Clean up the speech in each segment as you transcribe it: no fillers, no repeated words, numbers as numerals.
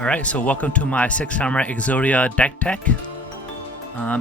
Alright, so welcome to my 6 Samurai Exodia deck tech.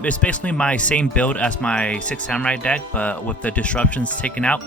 It's basically my same build as my 6 Samurai deck, but with the disruptions taken out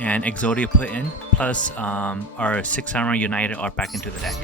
and Exodia put in, plus our 6 Samurai United are back into the deck.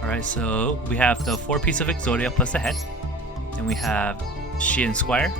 Alright, so we have the 4 piece of Exodia plus the head. Then we have Shi En Squire.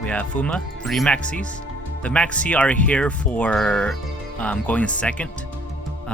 We have Fuma, 3 Maxxis. The Maxxi are here for going second.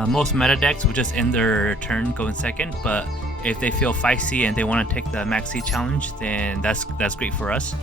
Most meta decks will just end their turn going second, but if they feel feisty and they want to take the Maxxi challenge, then that's great for us.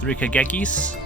3 Kagekis,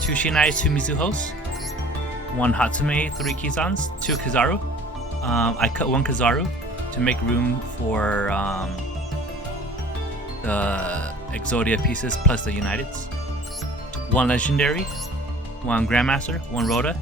2 Shinai, 2 Mizuhos, 1 Hatsume, 3 Kizans, 2 Kizaru. I cut 1 Kizaru to make room for the Exodia pieces plus the Uniteds. 1 Legendary, 1 Grandmaster, 1 Rhoda,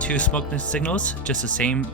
2 Smoke Signals, just the same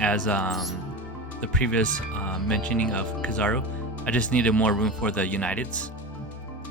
as the previous mentioning of Kizaru. I just needed more room for the Uniteds.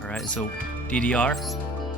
Alright, so DDR,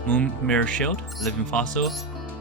Moon Mirror Shield, Living Fossil,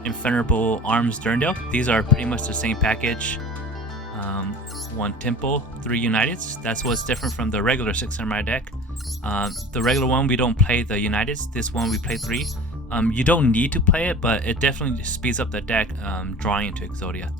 Infernable Arms Durndale. These are pretty much the same package. 1 Temple, 3 Uniteds. That's what's different from the regular 6 Samurai deck. The regular one, we don't play the Uniteds. This one, we play 3. You don't need to play it, but it definitely speeds up the deck drawing into Exodia.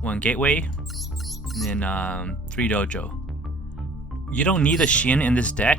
1 Gateway, and then 3 Dojo. You don't need a Shien in this deck,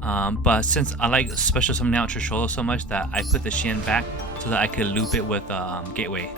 but since I like special summoning out Trishula so much that I put the Shien back so that I could loop it with Gateway.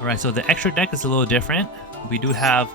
Alright, so the extra deck is a little different. We do have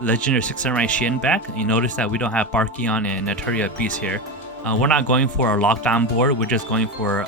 Legendary 6 Samurai Shien back. You notice that we don't have Barkion and Naturia Beast here. We're not going for a lockdown board, we're just going for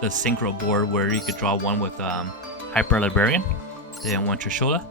the synchro board where you could draw 1 with Hyper Librarian, then 1 Trishula.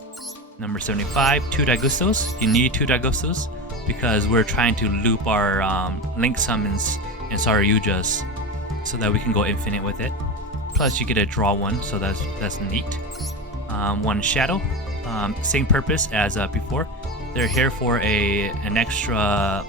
Number 75, 2 Daigustos. You need 2 Daigustos because we're trying to loop our Link Summons and Saryujas so that we can go infinite with it. Plus you get to draw 1, so that's neat. 1 Shadow, same purpose as before. They're here for an extra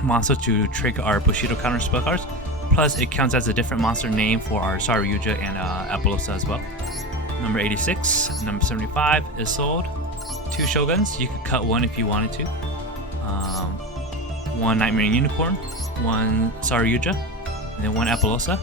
monster to trigger our Bushido counter spell cards. Plus, it counts as a different monster name for our Saryuja and Appaloosa as well. Number 86, number 75 is sold. 2 Shoguns. You could cut 1 if you wanted to. 1 Nightmare Unicorn, 1 Saryuja, and then 1 Appaloosa.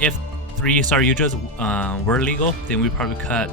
If 3 Saryujas were legal, then we'd probably cut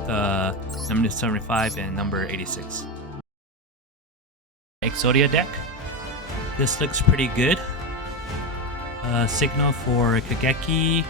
number 75 and number 86. Exodia deck. This looks pretty good. Signal for Kageki.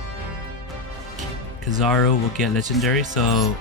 Kizaru will get legendary. So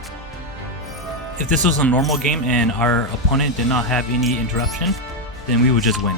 if this was a normal game and our opponent did not have any interruption, then we would just win.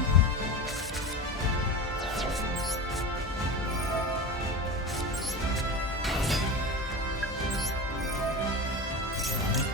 Alright.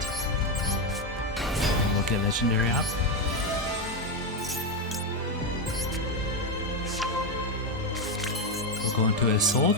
We'll get legendary out. Go into his soul.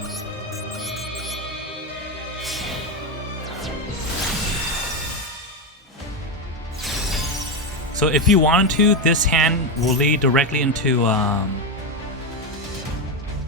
So if you wanted to, this hand will lead directly into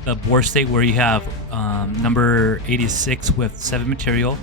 the board state where you have number 86 with 7 material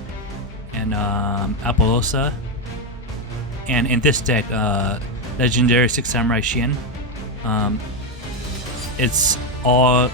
and Appaloosa, and in this deck legendary 6 Samurai Shien. It's all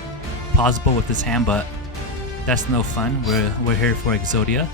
plausible with this hand, but that's no fun. We're here for Exodia,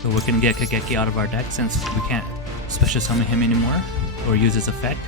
so we're gonna get Kageki out of our deck since we can't special summon him anymore or use his effect,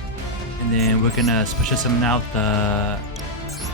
and then we're gonna special summon out the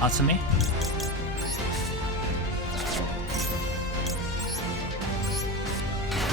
Hatsume.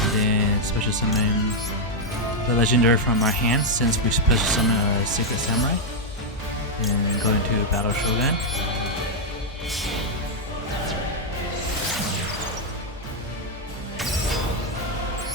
And then special summon the legendary from our hands since we special summon a Sacred Samurai, and go into Battle Shogun.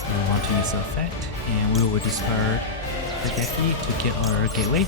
We want to use the effect, and we will discard the Kageki to get our Gateway.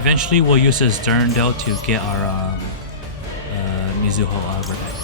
Eventually, we'll use this Durndale to get our Mizuho out of our deck.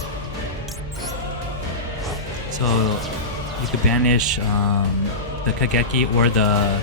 So you could banish the Kageki or the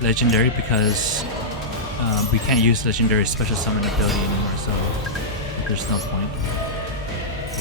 legendary because we can't use legendary special summon ability anymore, so there's no point.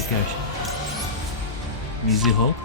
Okay. Mizuho.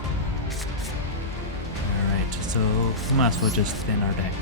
Alright, so we might as well just thin our deck.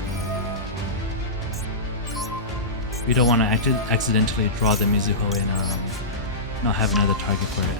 We don't want to accidentally draw the Mizuho and not have another target for it.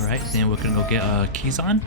Alright, then we're gonna go get a Kizan.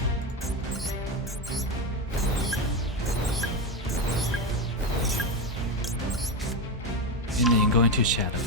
And then go into Shadow.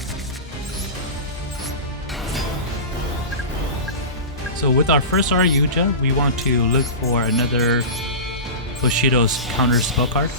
So with our first Saryuja, we want to look for another Bushido's counter spell card.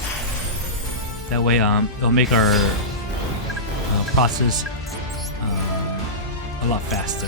That way it'll make our process a lot faster.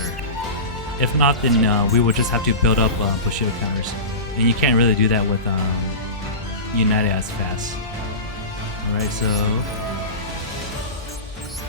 If not, then we would just have to build up Bushido counters. And you can't really do that with United as fast. Alright, so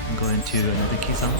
I'm going to another Kizan.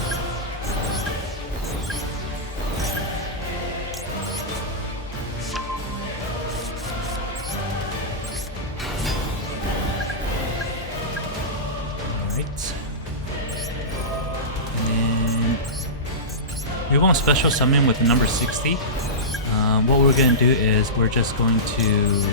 Alright. And then we won't special summon with the number 60. What we're going to do is we're just going to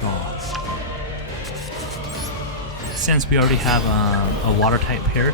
draw. Since we already have a water type pair,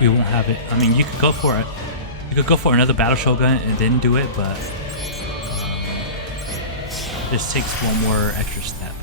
we won't have it. I mean, you could go for it. You could go for another Battle Shogun and then do it, but this takes one more extra step.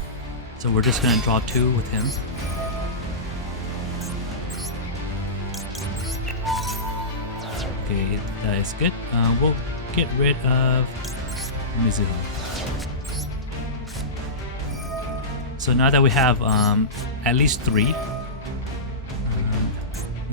So we're just gonna draw 2 with him. Okay, that is good. We'll get rid of Mizuho. So now that we have at least 3,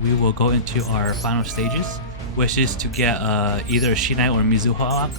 we will go into our final stages, which is to get either Shinai or Mizuho out,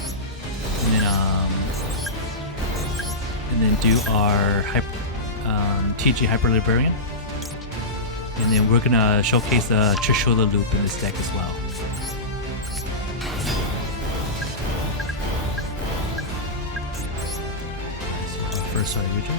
and then do our TG Hyper Librarian, and then we're gonna showcase the Trishula Loop in this deck as well. So first Saryuja.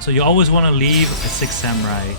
So you always want to leave a 6 Samurai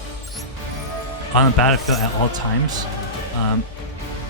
on the battlefield at all times.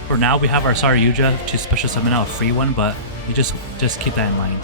For now, we have our Saryuja to special summon out a free one, but you just keep that in mind.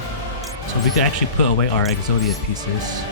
So we could actually put away our Exodia pieces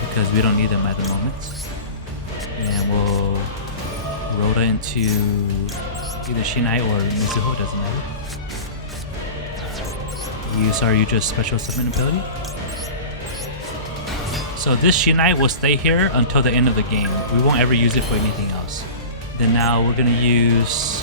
because we don't need them at the moment. And we'll Rhoda into either Shinai or Mizuho, doesn't matter. Use Saryuja's special summon ability. So this Shinai will stay here until the end of the game. We won't ever use it for anything else. Then now we're gonna use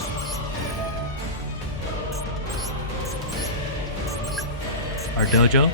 our dojo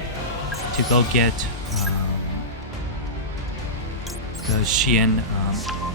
to go get the Shi En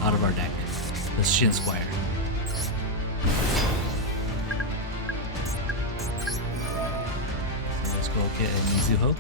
out of our deck, the Shin Squire. So let's go get a Mizuho.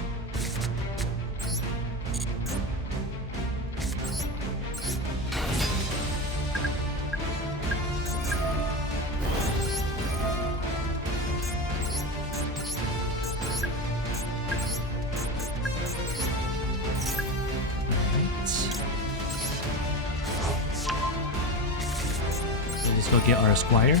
Let's go get our Squire.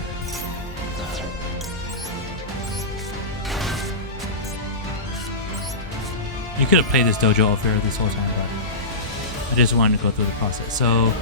You could have played this dojo over here this whole time, but I just wanted to go through the process. So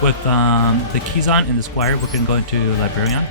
with the Kizan and the Squire, we're going to go into Librarian.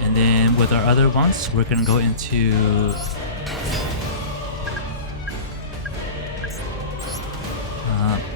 And then with our other ones, we're gonna go into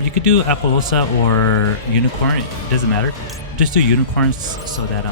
you could do Appaloosa or Unicorn, it doesn't matter. Just do Unicorns so that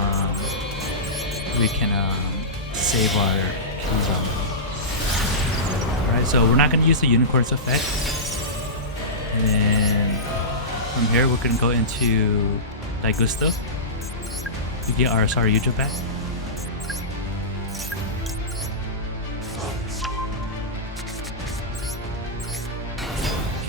we can save our Kizan. Alright, so we're not gonna use the Unicorns effect. And then from here we're gonna go into Daigusto to get our Saryuja back.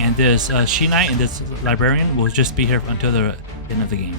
And this Shinai and this librarian will just be here until the end of the game.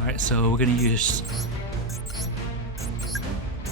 Alright, so we're gonna use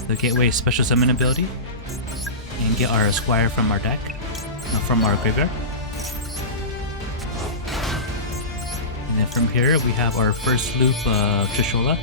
the Gateway special summon ability and get our Squire from our deck, from our graveyard. And then from here we have our first loop of Trishula.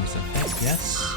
Use effect, yes.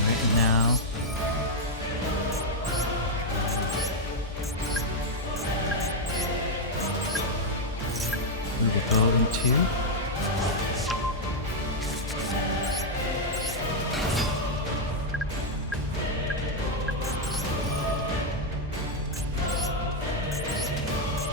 Alright, now we will go into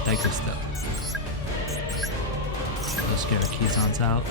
Daigusto. Let's get our Kizans out.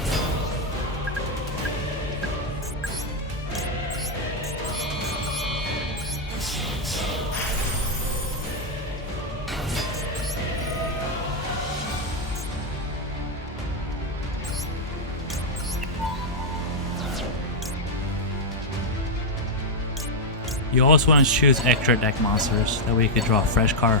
You also want to choose extra deck monsters, that way you can draw a fresh card.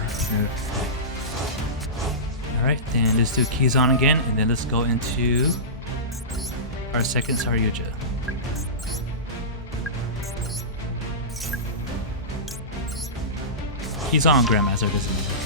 Alright, then let's do Kizan again, and then let's go into our second Saryuja. Kizan Grandmaster doesn't matter.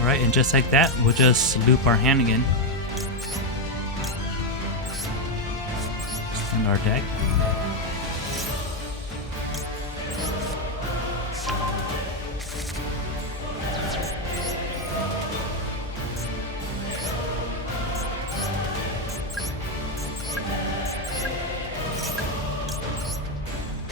Alright, and just like that, we'll just loop our hand again. Just in our deck.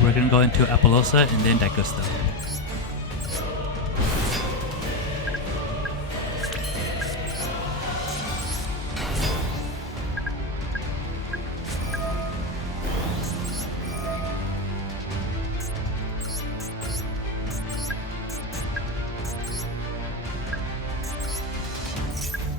We're gonna go into Apollosa and then Daigusto.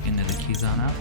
Another Kizan out.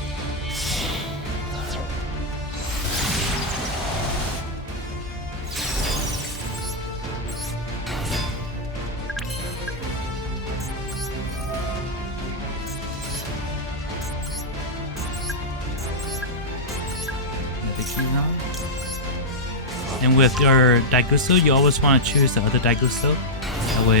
And with your Daigusto, you always want to choose the other Daigusto. That way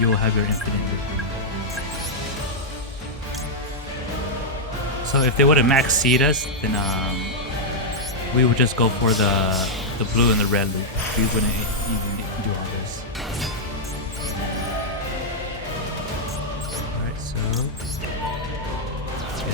you will have your infinite loop. So if they would have Maxx seed us, then we would just go for the blue and the red loop. We wouldn't even do all this. Alright, so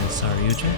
it's Saryuja,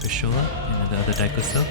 Trishula, and the other Daigusto.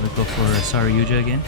We'll go for Saryuja again.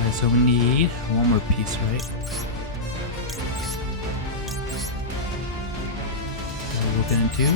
Alright, so we need one more piece, right? What we're gonna do.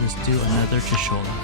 Let's do another Trishula.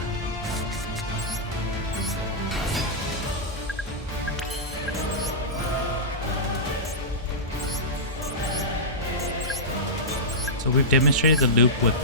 So we've demonstrated the loop with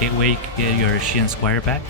Gateway to get your Shi En Squire back.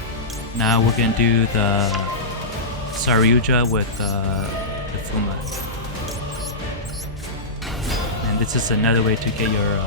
Now we're gonna do the Saryuja with the Fuma. And this is another way to get your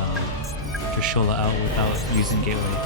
Trishula out without using Gateway.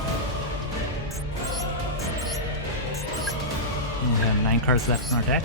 And we have 9 cards left in our deck.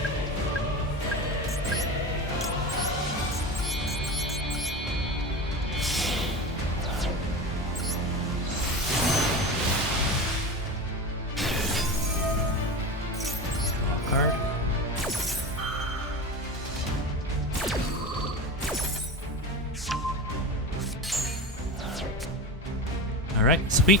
Alright, sweet.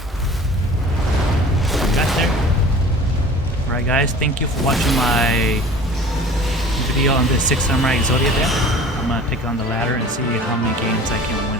Got there. Alright guys, thank you for watching my video on the 6 Samurai Exodia deck. I'm gonna pick on the ladder and see how many games I can win.